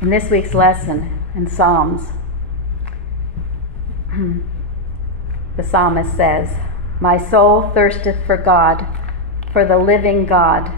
In this week's lesson in Psalms, the psalmist says, "My soul thirsteth for God, for the living God.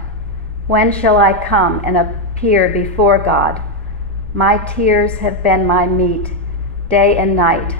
When shall I come and appear before God? My tears have been my meat day and night,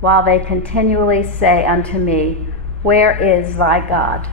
while they continually say unto me, Where is thy God?"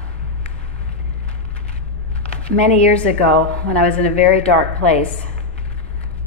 Many years ago, when I was in a very dark place,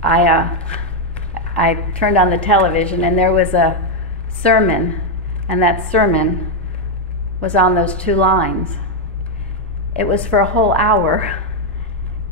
I turned on the television and there was a sermon, and that sermon was on those two lines. It was for a whole hour,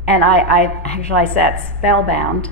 and I sat spellbound.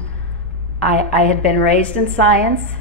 I had been raised in science,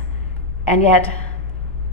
and yet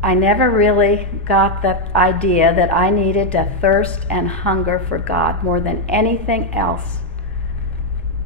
I never really got the idea that I needed to thirst and hunger for God more than anything else.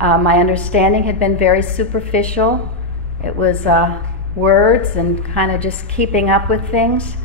My understanding had been very superficial. It was words and kind of just keeping up with things,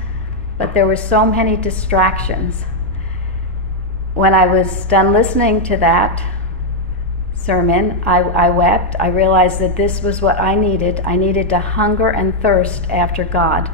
but there were so many distractions. When I was done listening to that sermon, I wept. I realized that this was what I needed. I needed to hunger and thirst after God,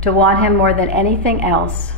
to want Him more than anything else,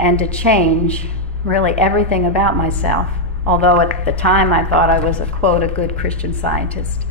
and to change really everything about myself. Although at the time I thought I was, quote, a good Christian Scientist.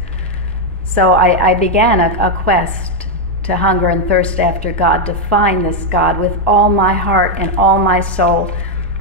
So I began a quest to hunger and thirst after God, to find this God with all my heart and all my soul.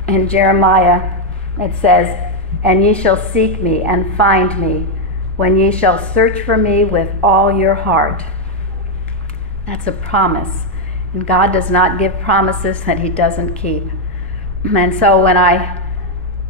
In Jeremiah, it says, "And ye shall seek me and find me, when ye shall search for me with all your heart." That's a promise. And God does not give promises that He doesn't keep. And so when I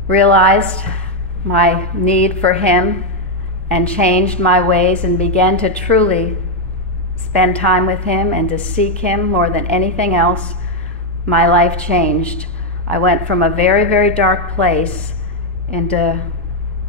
realized my need for Him and changed my ways and began to truly spend time with Him and to seek Him more than anything else, my life changed. I went from a very, very dark place into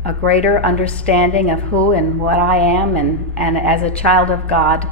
a greater understanding of who and what I am, and as a child of God,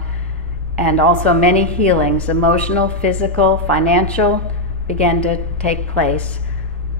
and also many healings, emotional, physical, financial, began to take place.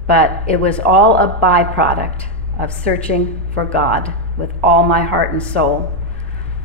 But it was all a byproduct of searching for God with all my heart and soul.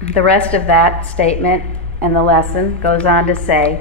The rest of that statement and the lesson goes on to say,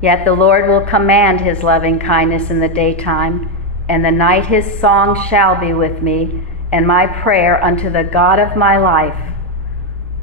"Yet the Lord will command His loving kindness in the daytime, and the night His song shall be with me, and my prayer unto the God of my life.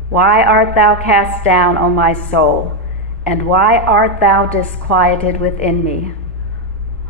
Why art thou cast down, O my soul? And why art thou disquieted within me?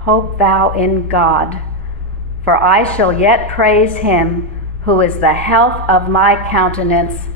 Hope thou in God, for I shall yet praise Him, who is the health of my countenance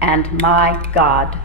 and my God."